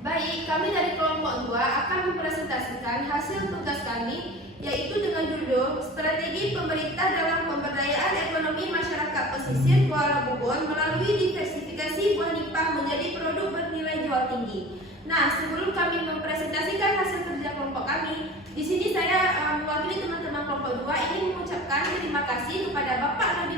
Baik, kami dari kelompok 2 akan mempresentasikan hasil tugas kami, yaitu dengan judul Strategi Pemerintah dalam Pemberdayaan Ekonomi Masyarakat Pesisir Kuala Bubon melalui diversifikasi buah nipah menjadi produk bernilai jual tinggi. Nah, sebelum kami mempresentasikan hasil kerja kelompok kami, di sini saya mewakili teman-teman kelompok 2 ingin mengucapkan terima kasih kepada Bapak Nabi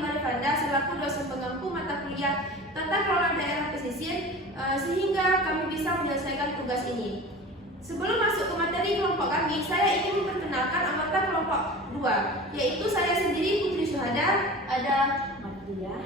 Marifanda selaku dosen pengampu mata kuliah Tata Kelola Daerah Pesisir sehingga kami bisa menyelesaikan tugas ini. Sebelum masuk ke materi kelompok kami, saya ingin memperkenalkan anggota kelompok 2, yaitu saya sendiri Putri Syuhada, ada Matia,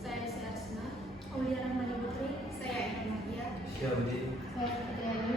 saya Arsna, Aulia Rahmani Putri, saya Matia, Syahudi. saya Fitriani.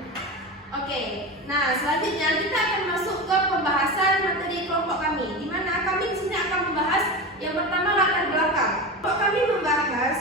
Oke, nah selanjutnya kita akan masuk ke pembahasan materi kelompok kami, di mana kami di sini akan membahas yang pertama latar belakang. Kelompok kami membahas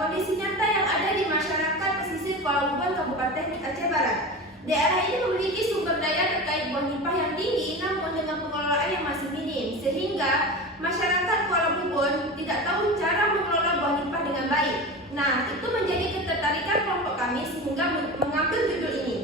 kondisi nyata yang ada di masyarakat pesisir Kuala Bubon Kabupaten Aceh Barat. Daerah ini memiliki sumber daya terkait buah nipah yang tinggi, namun dengan pengelolaan yang masih minim, sehingga masyarakat Kuala Bubon tidak tahu cara mengelola buah nipah dengan baik. Nah, itu menjadi ketertarikan kelompok kami sehingga mengambil judul ini.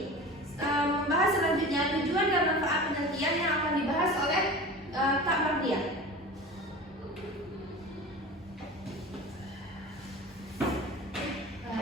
Membahas selanjutnya tujuan dan manfaat penelitian yang akan dibahas oleh Kak Mardia.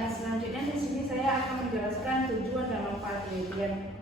Selanjutnya di sini saya akan menjelaskan tujuan dan manfaat penelitian.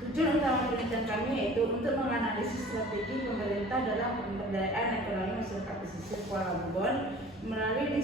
Tujuan utama penelitian kami yaitu untuk menganalisis strategi pemerintah dalam pemberdayaan ekonomi masyarakat pesisir Kuala Bubon melalui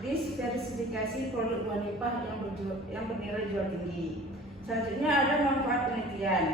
diversifikasi produk buah nipah yang bernilai jual tinggi. Selanjutnya ada manfaat penelitian.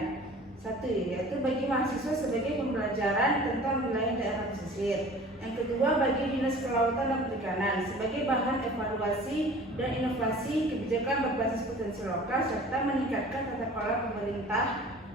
Satu, yaitu bagi mahasiswa sebagai pembelajaran tentang wilayah daerah pesisir. Yang kedua, bagi Dinas Kelautan dan Perikanan sebagai bahan evaluasi dan inovasi kebijakan berbasis potensi lokal serta meningkatkan tata kelola pemerintah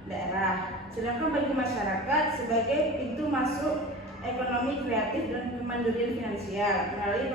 daerah. Sedangkan bagi masyarakat sebagai pintu masuk ekonomi kreatif dan kemandirian finansial melalui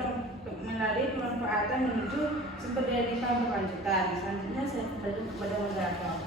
pemanfaatan menuju sumber daya nipah berkelanjutan. Selanjutnya saya kembali kepada moderator.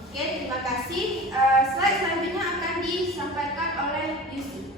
Oke, terima kasih. Slide selanjutnya akan disampaikan oleh Yusi.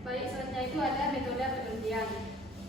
Baik, selanjutnya itu ada metode penelitian.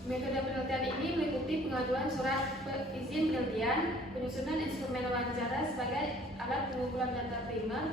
Metode penelitian ini meliputi pengajuan surat izin penelitian, penyusunan instrumen wawancara sebagai alat pengumpulan data primer,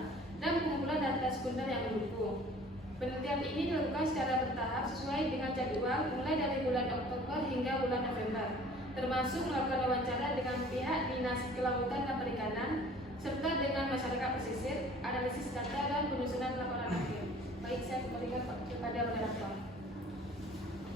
dan pengumpulan data sekunder yang mendukung. Penelitian ini dilakukan secara bertahap sesuai dengan jadwal mulai dari bulan Oktober hingga bulan November, termasuk melakukan wawancara dengan pihak Dinas Kelautan dan Perikanan, serta dengan masyarakat pesisir, analisis data, dan penyusunan laporan akhir. Baik, saya kembalikan kepada moderator.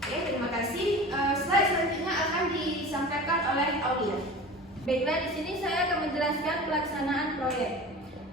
Oke, terima kasih. Slide selanjutnya akan disampaikan oleh Aulia. Baiklah, di sini saya akan menjelaskan pelaksanaan proyek.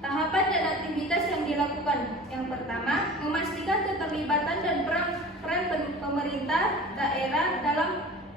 Tahapan dan aktivitas yang dilakukan. Yang pertama, memastikan keterlibatan dan peran pemerintah daerah dalam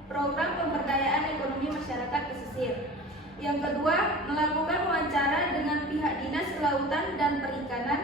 program pemberdayaan ekonomi masyarakat pesisir. Yang kedua, melakukan wawancara dengan pihak Dinas Kelautan dan Perikanan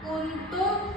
untuk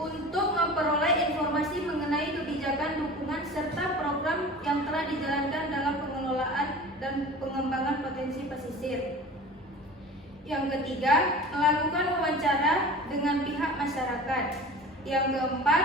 memperoleh informasi mengenai kebijakan dukungan serta program yang telah dijalankan dalam pengelolaan dan pengembangan potensi pesisir. Yang ketiga, melakukan wawancara dengan pihak masyarakat. Yang keempat,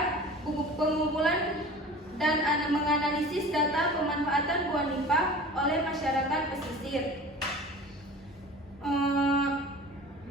pengumpulan dan menganalisis data pemanfaatan buah nipah oleh masyarakat pesisir.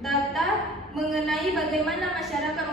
Data mengenai bagaimana masyarakat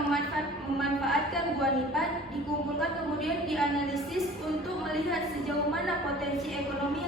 memanfaatkan buah nipah dikumpulkan kemudian dianalisis untuk melihat sejauh mana potensi ekonomi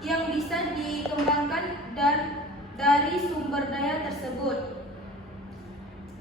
yang bisa dikembangkan dan dari sumber daya tersebut.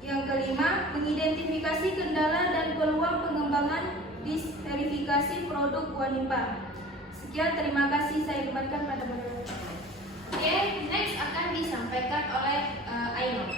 Yang kelima, mengidentifikasi kendala dan peluang pengembangan diversifikasi produk buah nipah. Sekian, terima kasih. Saya kembalikan pada moderator. Oke, next akan disampaikan oleh Ainur.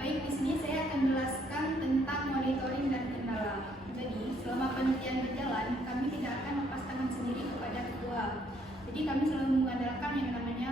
Baik, di sini saya akan menjelaskan tentang monitoring dan kendala. Jadi, selama penelitian berjalan, kami tidak akan lepas tangan sendiri kepada ketua. Jadi, kami selalu mengandalkan yang namanya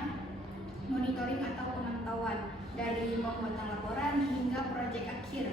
monitoring atau pemantauan dari pembuatan laporan hingga proyek akhir.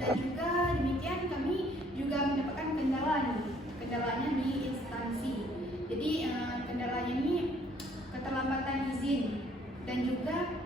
Dan juga demikian kami juga mendapatkan kendalanya di instansi. Jadi kendalanya ini keterlambatan izin dan juga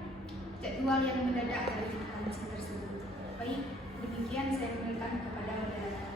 jadwal yang mendadak dari instansi tersebut. Baik, demikian saya berikan kepada moderator.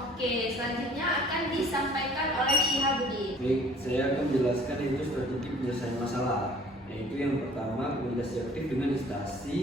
Oke, selanjutnya akan disampaikan oleh Syihabuddin. Baik, saya akan menjelaskan itu strategi penyelesaian masalah. Yaitu yang pertama, komunikasi aktif dengan instansi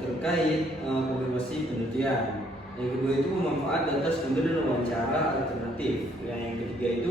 terkait konfirmasi penelitian. Yang kedua itu memanfaat data sumber dan wawancara alternatif. Yang ketiga itu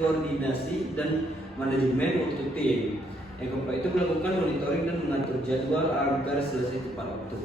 koordinasi dan manajemen untuk tim. Yang keempat itu melakukan monitoring dan mengatur jadwal agar selesai tepat waktu.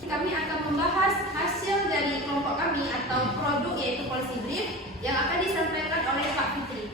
Kami akan membahas hasil dari kelompok kami atau produk yaitu policy brief yang akan disampaikan oleh Pak Fitri.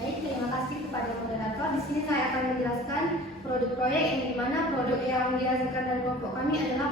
Baik, terima kasih kepada moderator. Di sini saya akan menjelaskan produk proyek yang dimana produk yang dihasilkan dari kelompok kami adalah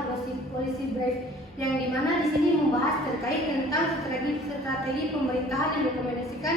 policy brief yang dimana di sini membahas terkait tentang strategi pemerintahan yang dokumentasikan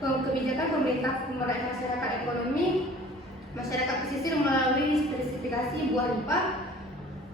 kebijakan pemerintah pemberdayaan masyarakat ekonomi masyarakat pesisir melalui spesifikasi buah limpah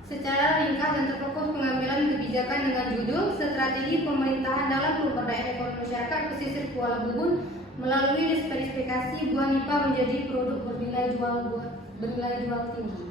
secara ringkas dan terfokus pengambilan kebijakan dengan judul Strategi Pemerintahan dalam Pemberdayaan Ekonomi Masyarakat Pesisir Kuala Bubun melalui spesifikasi buah nipah menjadi produk bernilai jual tinggi.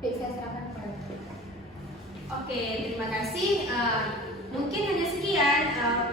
Baik, saya serahkan kepada Oke, terima kasih. Mungkin hanya sekian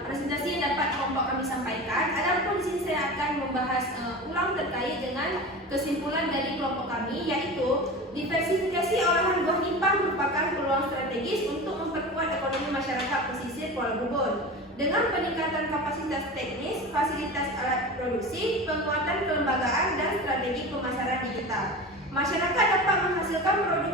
presentasi yang dapat kelompok kami sampaikan. Adapun di sini saya akan membahas ulang terkait dengan kesimpulan dari kelompok kami, yaitu diversifikasi olahan buah nipah merupakan peluang strategis untuk memperkuat ekonomi masyarakat pesisir Kuala Bubun dengan peningkatan kapasitas teknis, fasilitas alat produksi, penguatan kelembagaan, dan strategi pemasaran digital. Masyarakat dapat menghasilkan produk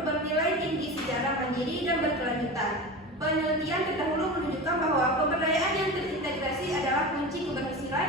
bernilai tinggi secara mandiri dan berkelanjutan. Penelitian terdahulu menunjukkan bahwa pemberdayaan yang terintegrasi adalah kunci keberhasilan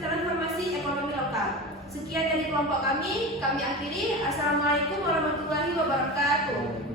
transformasi ekonomi lokal. Sekian dari kelompok kami akhiri. Assalamualaikum warahmatullahi wabarakatuh.